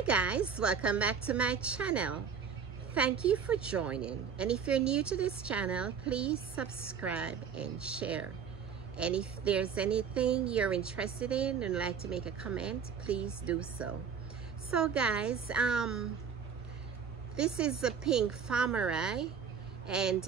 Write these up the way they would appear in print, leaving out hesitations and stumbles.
Hi guys, welcome back to my channel. Thank you for joining, and if you're new to this channel, please subscribe and share. And if there's anything you're interested in and like to make a comment, please do so. So guys, this is a pink Farmeri and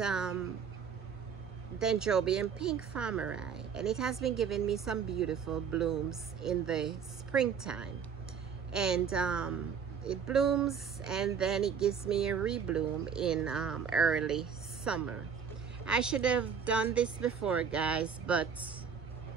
Dendrobium Pink Farmeri, and it has been giving me some beautiful blooms in the springtime. And it blooms and then it gives me a rebloom in early summer. I should have done this before guys, but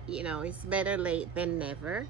you know, it's better late than never.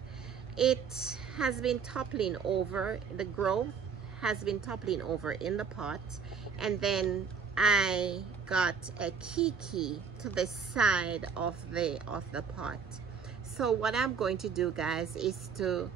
It has been toppling over, the growth has been toppling over in the pot, and then I got a keiki to the side of the pot. So what I'm going to do guys is to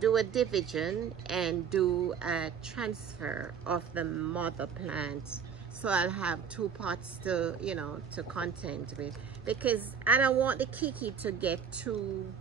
do a division and do a transfer of the mother plant, so I'll have two pots to, you know, to contend with, because I don't want the keiki to get too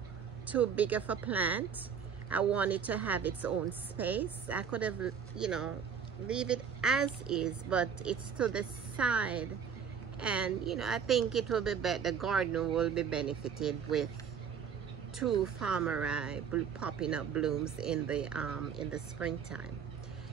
big of a plant. I want it to have its own space. I could have, you know, leave it as is, but it's to the side, and you know, I think it will be better. The garden will be benefited with two Farmeri popping up blooms in the springtime.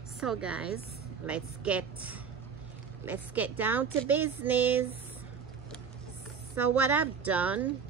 So guys, let's get down to business. So what I've done,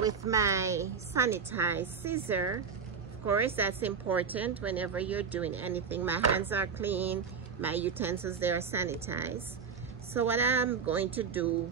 with my sanitized scissor, of course that's important whenever you're doing anything. My hands are clean, my utensils, they are sanitized. So what I'm going to do,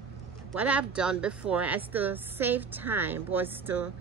what I've done before, as to save time, was to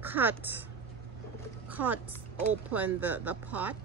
cut open the pot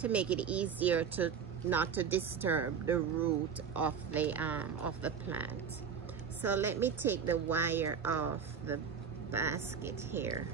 to make it easier to not to disturb the root of the plant. So let me take the wire off the basket here.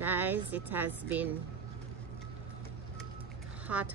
Guys, it has been hot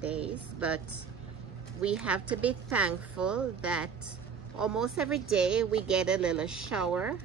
days, but we have to be thankful that almost every day we get a little shower,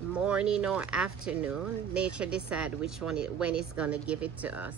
morning or afternoon. Nature decides which one when it's going to give it to us,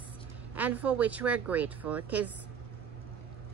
and for which we're grateful, because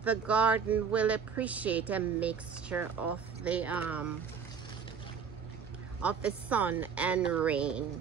the garden will appreciate a mixture of the sun and rain,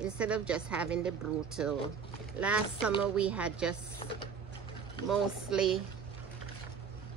instead of just having the brutal. Last summer we had just mostly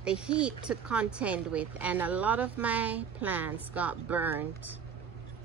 the heat to contend with, and a lot of my plants got burnt.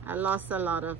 I lost a lot of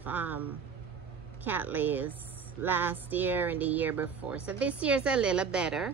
cattleyas last year and the year before. So this year's a little better,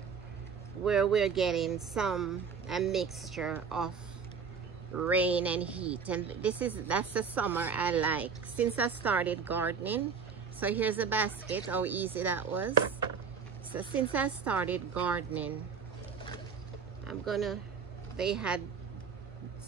where we're getting a mixture of rain and heat, and that's the summer I like since I started gardening. So here's a basket, how easy that was. So since I started gardening, they had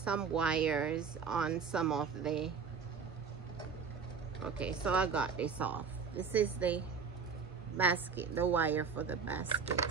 some wires on some of the, okay, so I got this off. This is the basket, the wire for the basket.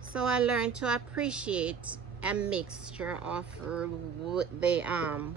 So I learned to appreciate a mixture of the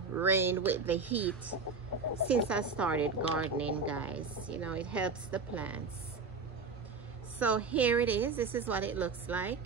rain with the heat since I started gardening, guys. You know, it helps the plants. So here it is. This is what it looks like.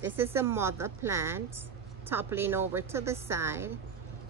This is a mother plant toppling over to the side,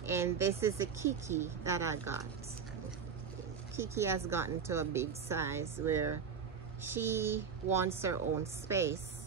and this is a keiki that I got. Keiki has gotten to a big size where she wants her own space.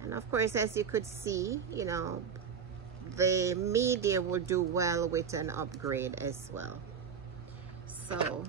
And of course, as you could see, you know, the media will do well with an upgrade as well. So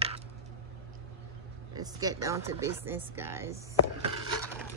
let's get down to business, guys.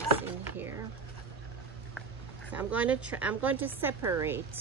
It's in here. So I'm going to separate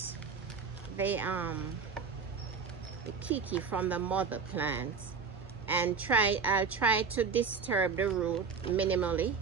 the keiki from the mother plant, and I'll try to disturb the root minimally.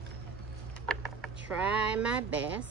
Try my best.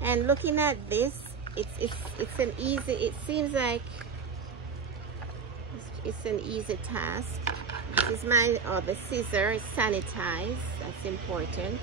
And looking at this, it's an easy, it seems like it's an easy task. This is my other scissor, it's sanitized, that's important.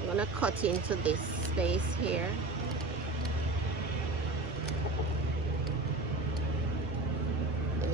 I'm gonna cut into this space here.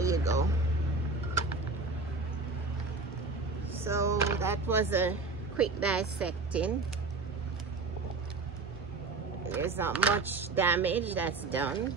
you go. So that was a quick dissecting. There's not much damage that's done.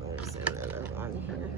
There's another one here.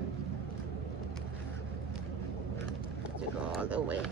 To go all the way.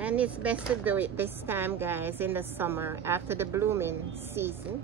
And it's best to do it this time, guys, in the summer after the blooming season.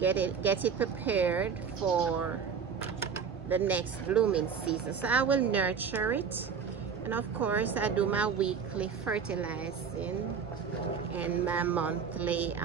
Get it prepared for the next blooming season. So I will nurture it, and of course I do my weekly fertilizing and my monthly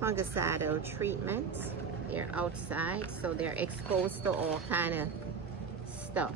fungicidal treatments. They're outside, so they're exposed to all kind of stuff.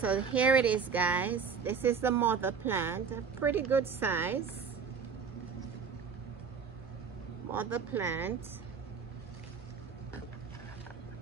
So here it is, guys. This is the mother plant, a pretty good size mother plant,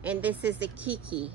and this is the keiki.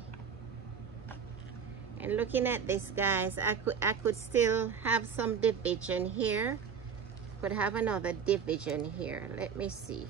And looking at this, guys, I could still have some division here, could have another division here. Let me see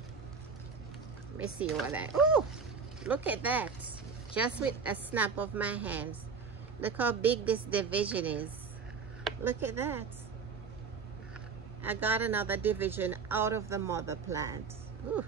what I, oh, look at that, just with a snap of my hands. Look how big this division is. Look at that. I got another division out of the mother plant. Ooh.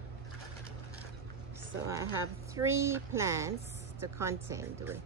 So I have 3 plants to contend with.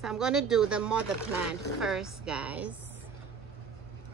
So I'm going to do the mother plant first, guys.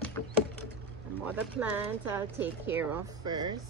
The mother plant I'll take care of first.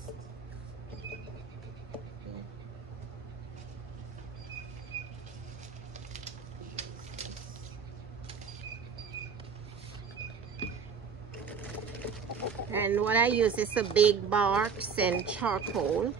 And what I use is the big barks and charcoal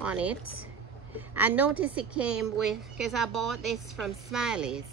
on it. I noticed it came with, because I bought this from Smiley's,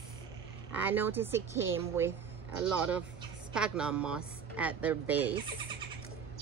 I noticed it came with a lot of sphagnum moss at the base.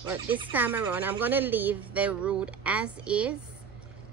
But this time around, I'm going to leave the root as is,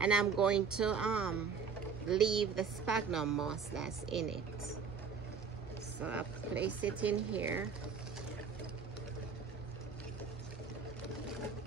and I'm going to leave the sphagnum moss that's in it. So I'll place it in here.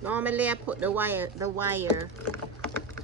Normally I put the wire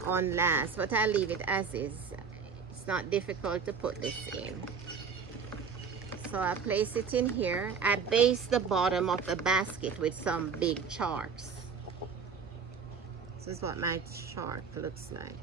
on last, but I leave it as is. It's not difficult to put this in. So I place it in here. I base the bottom of the basket with some big charks. This is what my chark looks like.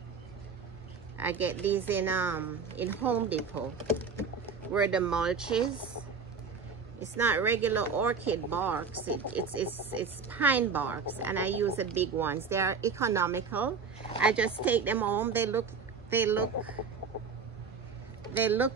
I get these in Home Depot, where the mulch is. It's not regular orchid barks. It's pine barks, and I use the big ones. They are economical. I just take them home. They look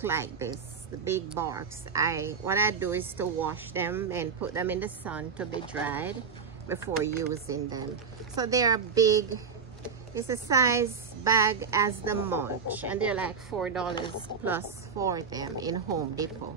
like this, the big barks. What I do is to wash them and put them in the sun to be dried before using them. So they are big. It's the size bag as the mulch, and they're like $4 plus for them in Home Depot.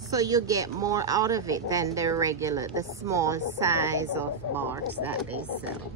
So you get more out of it than the small size of barks that they sell.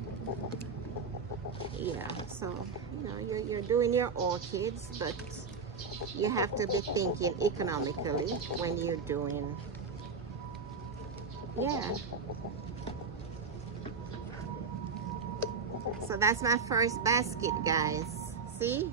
Yeah, so you know, you're doing your orchids, but you have to be thinking economically when you're doing. Yeah. So that's my first basket, guys. See?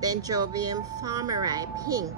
Dendrobium Farmeri Pink.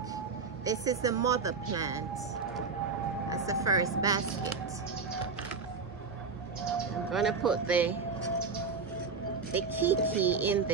This is the mother plant. That's the first basket. I'm gonna put the keiki in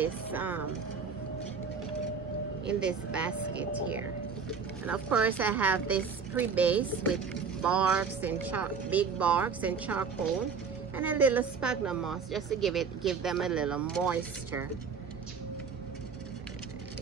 this basket here. And of course I have this pre-base with barks and big barks and charcoal, and a little sphagnum moss just to give them a little moisture.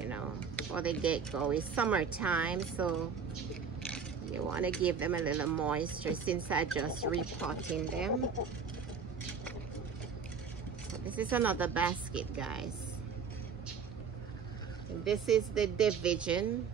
You know, for the get-go. It's summertime, so you want to give them a little moisture since I just repotting them. So this is another basket, guys. And this is the division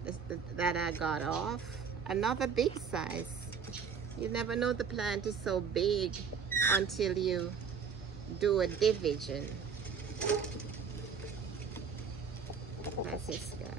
that I got off. Another big size. You never know the plant is so big until you do a division. That's it, guys.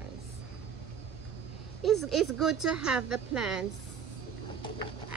It's good to have the plants.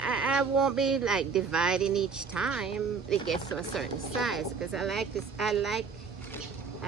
I won't be like dividing each time it gets to a certain size, because I like this. I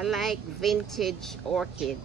like vintage orchids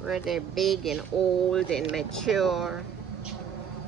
where they're big and old and mature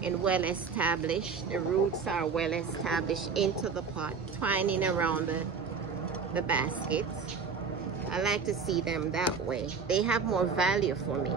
and well established. The roots are well established into the pot, twining around the basket. I like to see them that way. They have more value for me.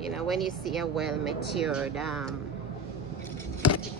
You know, when you see a well matured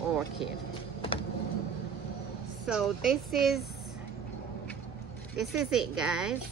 orchid. So this is it, guys.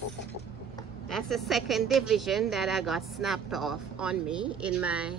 That's the second division that I got snapped off on me in my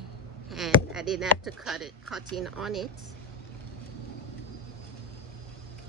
hand. I didn't have to cut in on it.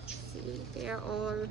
See, they're all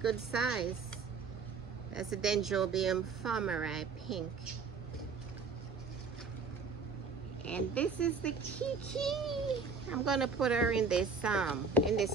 good size. That's the Dendrobium Farmeri Pink. And this is the keiki. I'm gonna put her in this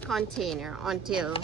container until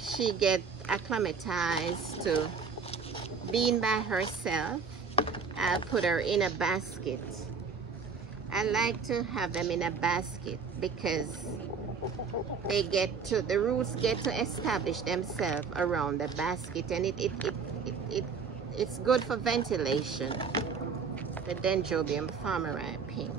she gets acclimatized to being by herself. I'll put her in a basket. I like to have them in a basket because the roots get to establish themselves around the basket, and it's good for ventilation. The Dendrobium Farmeri Pink.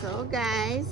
So guys,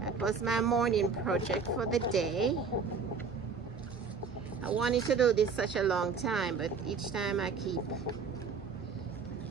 that was my morning project for the day. I wanted to do this such a long time, but each time I keep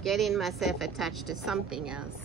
getting myself attached to something else.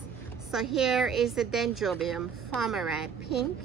So here is the Dendrobium Farmeri Pink.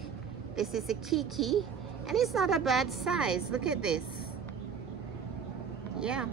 This is a keiki, and it's not a bad size. Look at this. Yeah.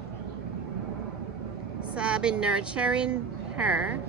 So I've been nurturing her.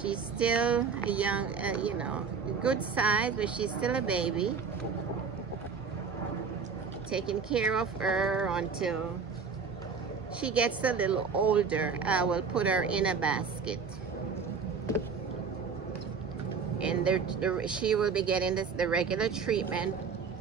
She's still a young, you know, good size, but she's still a baby. Taking care of her until she gets a little older. I will put her in a basket. And she will be getting the regular treatment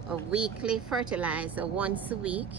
of weekly fertilizer once a week.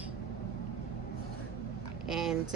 And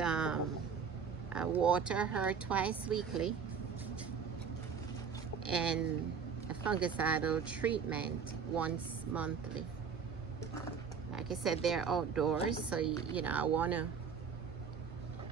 I water her twice weekly, and a fungicidal treatment once monthly. Like I said, they're outdoors, so you know, I want to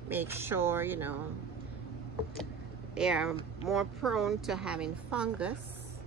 make sure, you know, they are more prone to having fungus,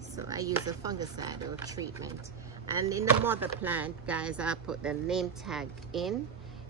so I use a fungicidal treatment. And in the mother plant, guys, I put the name tag in,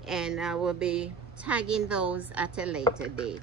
and I will be tagging those at a later date.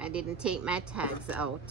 I didn't take my tags out.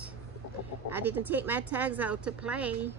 I didn't take my tags out to play.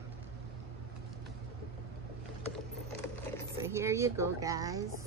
So here you go, guys.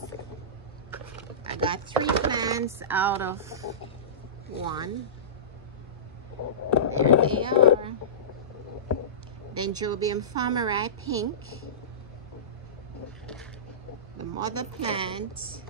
I got 3 plants out of 1. There they are. Dendrobium Farmeri Pink. The mother plant.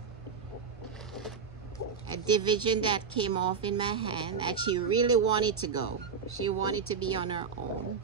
A division that came off in my hand that she really wanted to go. She wanted to be on her own.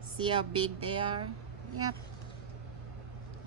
See how big they are? Yep.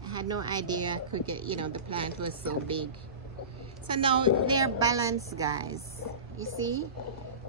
I had no idea I could get, you know, the plant was so big. So now they're balanced, guys. You see?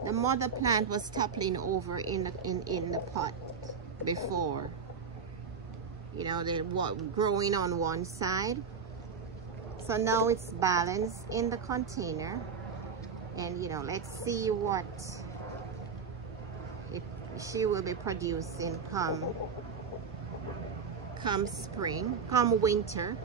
The mother plant was toppling over in the pot before. You know, they were growing on one side. So now it's balanced in the container, and you know, let's see what she will be producing come spring, come winter.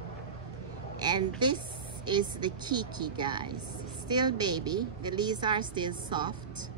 And this is the keiki, guys. Still baby, the leaves are still soft.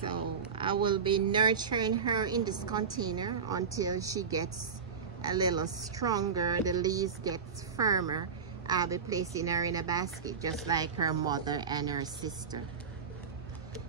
So I will be nurturing her in this container until she gets a little stronger, the leaves get firmer. I'll be placing her in a basket just like her mother and her sister.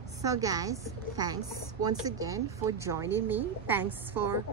So guys, thanks once again for joining me. Thanks for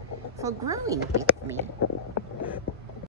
growing with me.